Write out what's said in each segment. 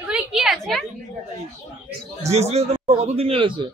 এগুলি কি আছে? জিএসবি তো কতদিনের আছে?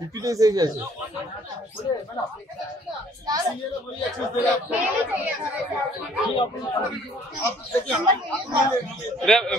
50 days হয়ে গেছে।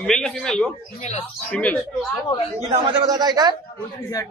মেল না ফিমেল গো? ফিমেল। কি দাম আছে দাদা এটা? 25,000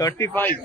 35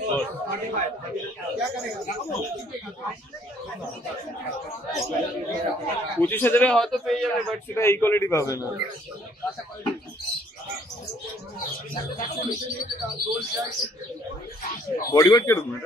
25,000 হয়তো পেয়ে যাবে, বাট সেটা এই কোয়ালিটি পাবে না। बॉडी वेट क्या रखूं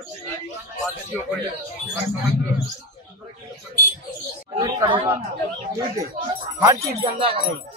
हर चीज गंदा करेगा।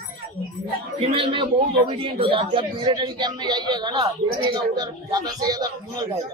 फीमेल में बहुत ओबीडियंट होता है। जब मिलिट्री कैंप में जाइएगा ना, देखिएगा उधर ज्यादा से ज्यादा फीमेल जाएगा।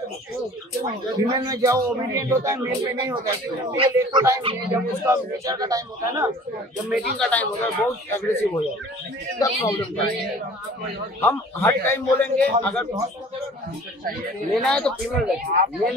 फीमेल में जो ओबीडियंट होता है, मेल में नहीं होता है। मेल एक तो टाइम जब उसका नेचर का टाइम होता है ना, जब मेटिंग का टाइम होता है, बहुत एग्रेसिव हो जाता है। इसका प्रॉब्लम है। हम हर टाइम बोलेंगे अगर लेना है तो फीमेल मेल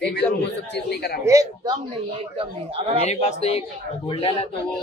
फीमेल वो सब चीज नहीं करा। एकदम नहीं, एकदम नहीं। अगर मेरे पास तो एक गोल्डन है तो वो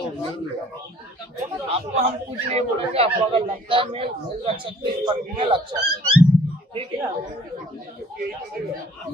आपको हम कुछ नहीं बोलेंगे। आपको अगर लगता है मेल रख सकते हैं, पर फीमेल अच्छा है। ठीक है,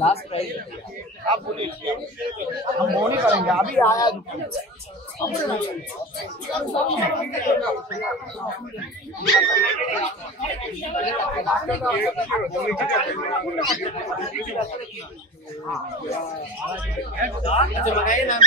लास्ट प्राइस आप बोलिए। हम वो नहीं करेंगे। अभी आया लगाइए ना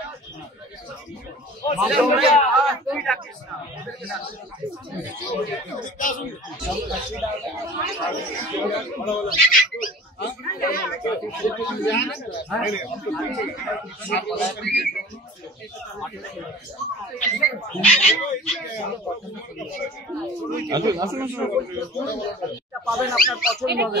পাবেন আপনার পছন্দ হবে।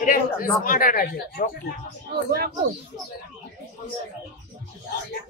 এটা জমাটার আছে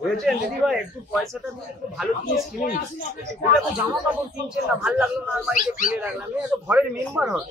হয়েছে দিদি ভাই, একটু পয়সাটা দিয়ে একটু ভালো জিনিস কিনে এটা তো জামা কাপড় কিনছেন না, ভালো লাগলো না আলমারিতে ফেলে রাখলাম। এটা ঘরের মেম্বার হয়।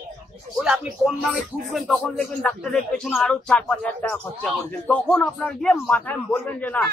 ওই আপনি কম দামে খুঁজবেন, তখন দেখবেন ডাক্তারের পেছনে আরো 4-5 হাজার টাকা খরচা করছেন। তখন আপনার গিয়ে মাথায় বলবেন যে না,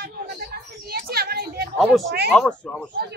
অবশ্যই অবশ্যই অবশ্যই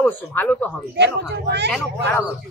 অবশ্যই ভালো তো হবে। কেন কেন খারাপ হবে?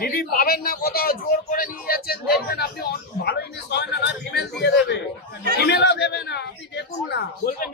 দিদি পাবেন না কোথাও, জোর করে নিয়ে যাচ্ছেন, দেখবেন আপনি ভালো জিনিস পাবেন না, ফিমেল দিয়ে দেবে, ফিমেলও দেবে না। আপনি দেখুন না, বলবেন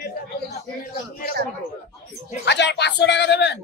1500 টাকা দেবেন,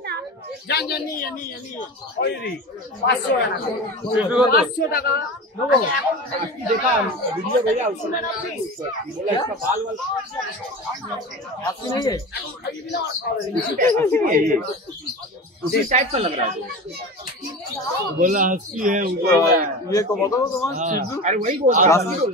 যান যান নিয়ে নিয়ে নিয়ে 500 টাকা দেখা ভিডিও भैया उसमें बोला इसका बाल वाल आपकी नहीं है, उसी टाइप का लग रहा है। बोला हंसी है ये को बताओ तुम्हारा। अरे वही बोल रहा है,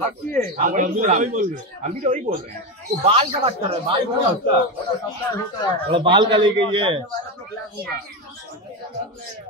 हंसी है। वही बोल रहे हम भी तो वही बोल रहे हैं। वो बाल का बात कर रहे हैं, बाल का होता है, बाल का ले गई है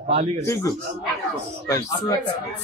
बाली का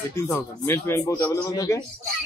18,000 मेल फीमेल बहुत अवेलेबल থাকে।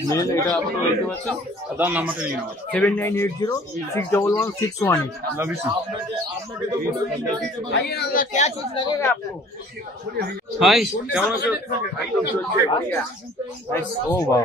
মেল এটা আপনারা দেখতে পাচ্ছেন। দাম নাম্বারটা নিয়ে নাও 7980611618। Love you. आइए ना, क्या चीज लगेगा आपको? हाय কেমন আছো? একদম চলছে নাইস। ও বাহ,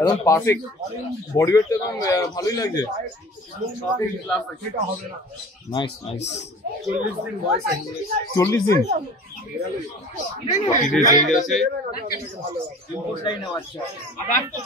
একদম পারফেক্ট। বডি ওয়েটটা একদম ভালোই লাগছে। Nice nice. 40 দিন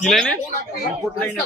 কি লাইনে? ইনপুট লাইনে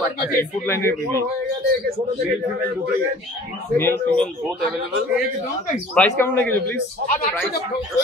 male female both available. Price কেমন লেগেছে প্লিজ?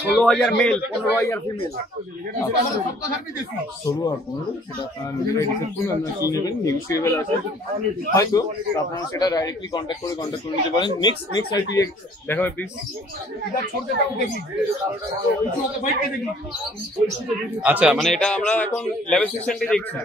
16,000 mail, 15,000 female. 16 আর 15 সেটা আপনারা নিজেরাই ডিসাইড করুন আপনারা কি নেবেন। নেগোশিয়েবল আছে হয়তো, তো আপনারা সেটা ডাইরেক্টলি কন্ট্যাক্ট করে নিতে পারেন। নেক্সট আইপি দেখাবে প্লিজ। আচ্ছা, মানে এটা আমরা এখন ল্যাবের সেকশনটি দেখছি।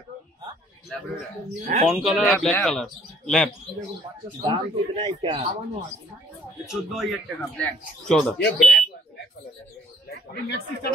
ফন কালার আর ব্ল্যাক কালার ল্যাব। दाम कितना है क्या? 14,000 টাকা ব্ল্যাক। 14 ये ब्लैक अभी नेक्स्ट सिस्टम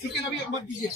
चिकन अभी मत दीजिए।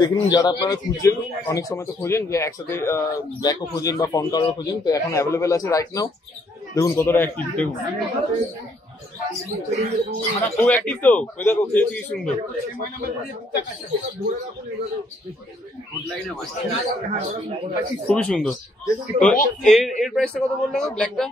দেখুন, যারা আপনারা খুঁজছেন, অনেক সময় তো খোঁজেন যে একসাথে ব্ল্যাকও খোঁজেন বা ফন কালারও খোঁজেন, তো এখন অ্যাভেলেবেল আছে রাইট নাও। দেখুন কতটা অ্যাক্টিভ, দেখুন খুব অ্যাক্টিভ তো, ওই দেখো খেলছি কি সুন্দর। খুবই সুন্দর। তো এর প্রাইসটা কত বললো ব্ল্যাকটা?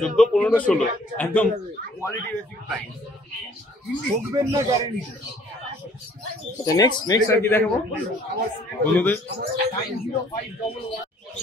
14, 15, 16 একদম নেক্সট আর কি দেখাবো বন্ধুদের?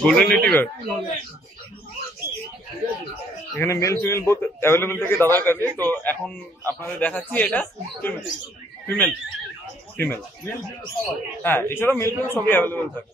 গোল্ডেন রিট্রিভার, এখানে মেল ফিমেল বোথ অ্যাভেলেবল থাকে দাদার কাছে। তো এখন আপনাদের দেখাচ্ছি এটা ফিমেল, হ্যাঁ এছাড়াও মেল ফিমেল সবই অ্যাভেলেবল থাকে।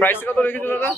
প্রাইসটা কত রেখেছো দাদা?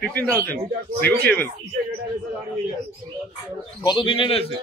15,000 নেগোশিয়েবল। কত দিনের আছে?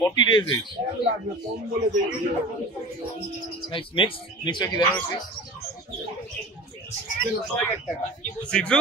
40 days। নেক্সট কি দেখা হচ্ছে? সিজু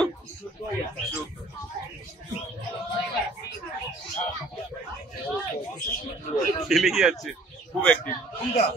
খেলে কি আছে, খুব অ্যাক্টিভ।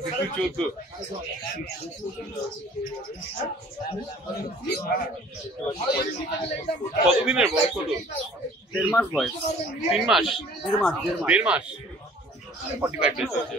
সিজু 14। কতদিনের বয়স? কত? 1.5 মাস বয়স। 3 মাস? 1.5 মাস। 45 days আছে।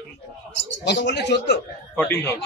কত বললে? 14? 14,000।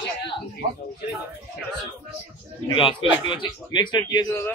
আজকে দেখতে পাচ্ছি। নেক্সট আর কি আছে দাদা?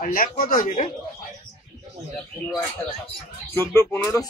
আর ল্যাব কত আছে এটা? 14, 15,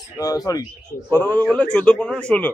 সরি কত কত বললে? 14, 15, 16।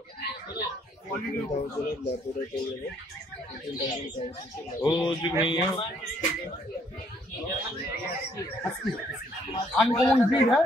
ও যুগ নেই। अनकॉमन ब्रीड है।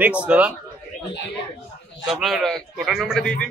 নেক্সট দাদা, তো আপনার কোটার নাম্বারটা দিয়ে দিন।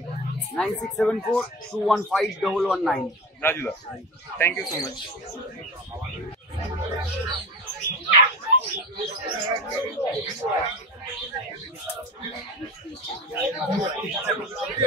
9674215119। রাজুদা, থ্যাংক ইউ সো মাচ।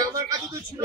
আমার কাছে তো ছিল,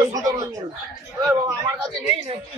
আমার কাছে নেই নাকি?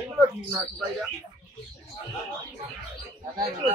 এগুলো ঠিক না ভাইরা।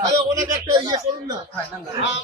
আরে অনেক একটা ইয়ে করুন না। আমার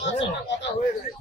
সাথে কথা হয়ে যায়।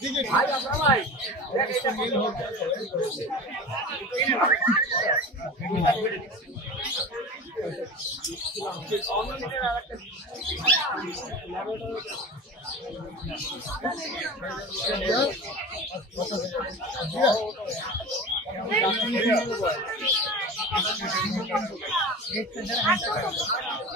ঠিক আছে ভাই, আপনারা ভাই এটা মিল হচ্ছে।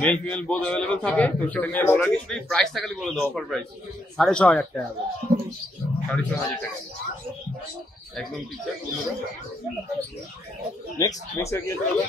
মেল ফিমেল বোথ অ্যাভেলেবল থাকে, তো সেটা নিয়ে বলার কিছু নেই। প্রাইসটা খালি বলে দাও, অফার প্রাইস 6,500 টাকা। 6,500 টাকা একদম ঠিকঠাক। নেক্সট আর কি আছে দাদা?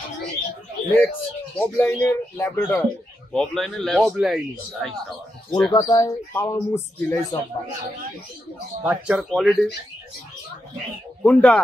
নেক্সট বব লাইনের ল্যাবরেটর। বব লাইনের বব লাইন কলকাতায় পাওয়া মুশকিল এই সব বাচ্চার কোয়ালিটি। কোনটা?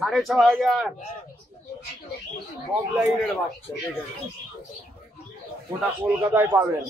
6,500 বব লাইনের বাচ্চা দেখেন, ওটা কলকাতায় পাবেন।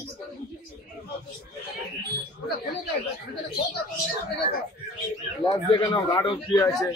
গ্লাস দেখে নাও, গার্ড অব্দি আছে,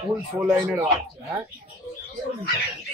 ফুল 4 লাইনের বাচ্চা। হ্যাঁ,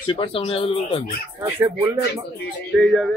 পেপার সামনে অ্যাভেলেবল থাকবে? সে বললে পেয়ে যাবে।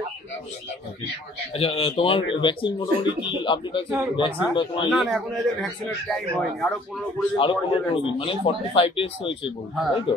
আচ্ছা, তোমার ভ্যাকসিন মোটামুটি কি আপডেট আছে? ভ্যাকসিন বা তোমার না না, এখন এদের ভ্যাকসিনের টাইম হয়নি, আরো 15-20 দিন আরো পরে 15 দিন, মানে 45 ডেজ হয়েছে বলুন, তাই তো?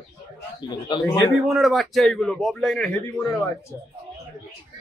ঠিক আছে, তাহলে হেভি মনের বাচ্চা এইগুলো, বব লাইনের হেভি মনের বাচ্চা।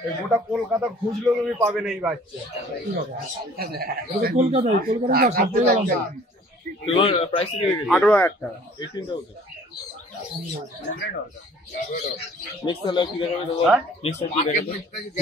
এই গোটা কলকাতা খুঁজলেও তুমি পাবে না এই বাচ্চা। কলকাতায় তোমার প্রাইস কি রেখেছো? 18,000 টাকা। 18,000। নেক্সট তাহলে কি দেখাবে দাদা? নেক্সট কি দেখাবে?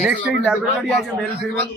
নেক্সট এই ল্যাবরেটরি আছে মেল ফিমেল।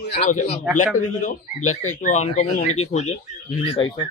ব্ল্যাকটা দেখি দাও। ব্ল্যাকটা একটু আনকমন, অনেকে খোঁজে বিভিন্ন টাইপের।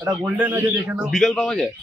এটা গোল্ডেন আছে, দেখে নাও। বিড়াল পাওয়া যায়?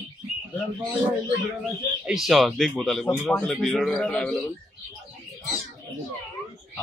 বিড়াল পাওয়া যায়, এই যে বিড়াল আছে। এই সব দেখবো তাহলে বন্ধুরা, তাহলে বিড়ালও এখন অ্যাভেলেবল।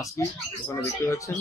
আজকে ওখানে দেখতে পাচ্ছেন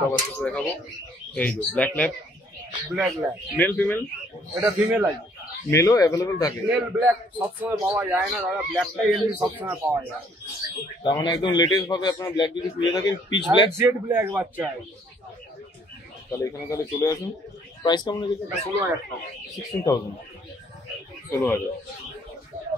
সবার সাথে দেখাবো। এই যে black lab, black lab male female. এটা ফিমেল আছে, মেলও অ্যাভেলেবল থাকে। মেল ব্ল্যাক সবসময় পাওয়া যায় না দাদা, ব্ল্যাকটাই এমনি সবসময় পাওয়া যায়। তার মানে একদম লেটেস্ট ভাবে আপনারা ব্ল্যাক যদি খুঁজে থাকেন, pitch black black, jet black বাচ্চা আছে। তাহলে এখানে তাহলে চলে আসুন। প্রাইস কেমন রেখেছে? 16,000 টাকা। 16,000, 16,000।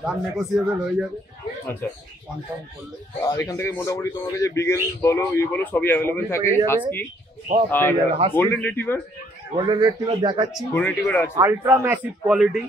দাম নেগোসিয়েবল হয়ে যাবে আচ্ছা, কনফার্ম করলে। আর এখান থেকে মোটামুটি তোমার কাছে বিগেল বলো বলো সবই অ্যাভেলেবেল থাকে। পেয়ে যাবে। হাস্কি সব আর পেয়ে যাবে। গোল্ডেন রিট্রিভার, গোল্ডেন রেট্রিভার দেখাচ্ছি, গোল্ডেন রিট্রিভার আছে। আলট্রা ম্যাসিভ কোয়ালিটি,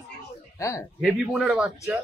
হ্যাঁ, হেভি বোনের বাচ্চা,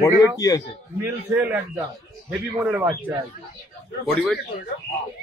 বডি ওয়েট কি আছে? মিল ফেল একদম হেভি বোনের বাচ্চা আর কি। বডি ওয়েট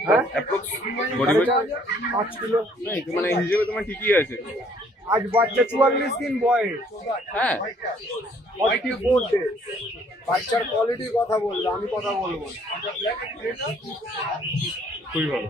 হ্যাঁ অ্যাপ্রক্স বডি ওয়েট 5 কিলো। মানে হিসেবে তোমার ঠিকই আছে। আজ বাচ্চা 44 দিন বয়স, হ্যাঁ, 44 ডেজ। বাচ্চার কোয়ালিটির কথা বললো, আমি কথা বলবো না। খুবই ভালো।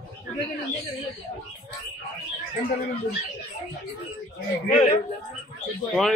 তোমার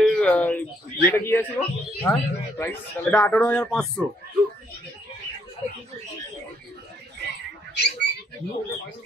যেটা কি আছে গো হ্যাঁ প্রাইস? এটা 18,500।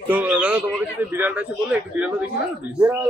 তো দাদা তোমার কাছে যে বিড়ালটা আছে বললে, একটু বিড়ালটা দেখিয়ে দাও please। বিড়াল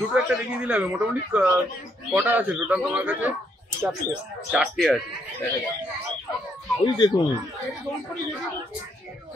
দুটো একটা দেখিয়ে দিলে হবে। মোটামুটি কটা আছে টোটাল তোমার কাছে? 4টে। 4টে আছে। দেখা যাক। ওই দেখুন,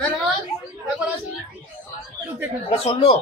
এটা 16।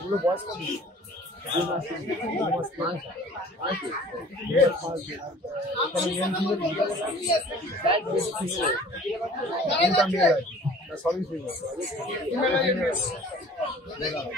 এগুলো বয়স কত? 2 মাস। 2 মাস পাঁচ।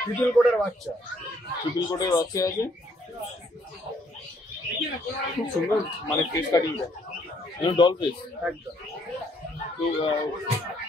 ট্রিপল কোটের বাচ্চা, ট্রিপল কোটের বাচ্চা আছে। খুব সুন্দর, মানে ফেস কাটিংটা ডল ফেস একদম। তো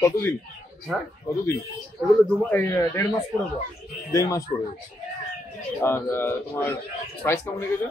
কতদিন? হ্যাঁ কতদিন? এগুলো 1.5 মাস করে দেওয়া। 1.5 মাস করে গেছে। আর তোমার প্রাইস কেমন রেখেছে?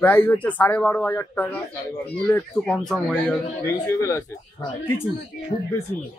প্রাইস হচ্ছে 12,500 টাকা। 12,500 নিলে একটু কম সম হয়ে যাবে। নেগোসিয়েবল আছে। হ্যাঁ কিছু, খুব বেশি নেই।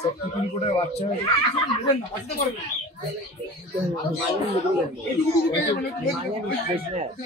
সব টিফিন কোটের বাচ্চা আছে।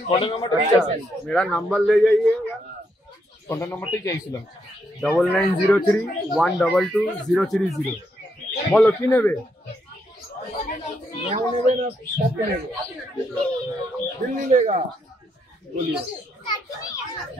কন্ট্যাক্ট নাম্বারটা কি আছে? मेरा नंबर ले जाइए, কন্ট্যাক্ট নাম্বারটাই চাইছিলাম। 9903122030। বলো কি নেবে? মেও নেবে না পপি নেবে? दिल्ली लेगा, बोलिए।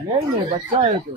नहीं नहीं, बच्चा है तो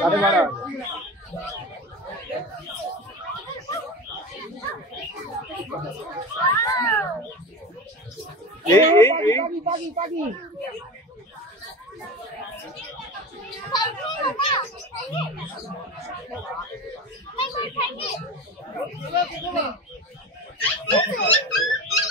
साढ़े 12।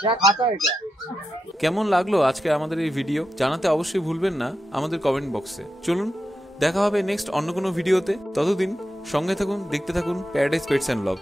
क्या खाता है क्या? কেমন লাগলো আজকে আমাদের এই ভিডিও জানাতে অবশ্যই ভুলবেন না আমাদের কমেন্ট বক্সে। চলুন দেখা হবে নেক্সট অন্য কোনো ভিডিওতে। ততদিন সঙ্গে থাকুন, দেখতে থাকুন প্যারাডাইস পেটস অ্যান্ড ব্লগ।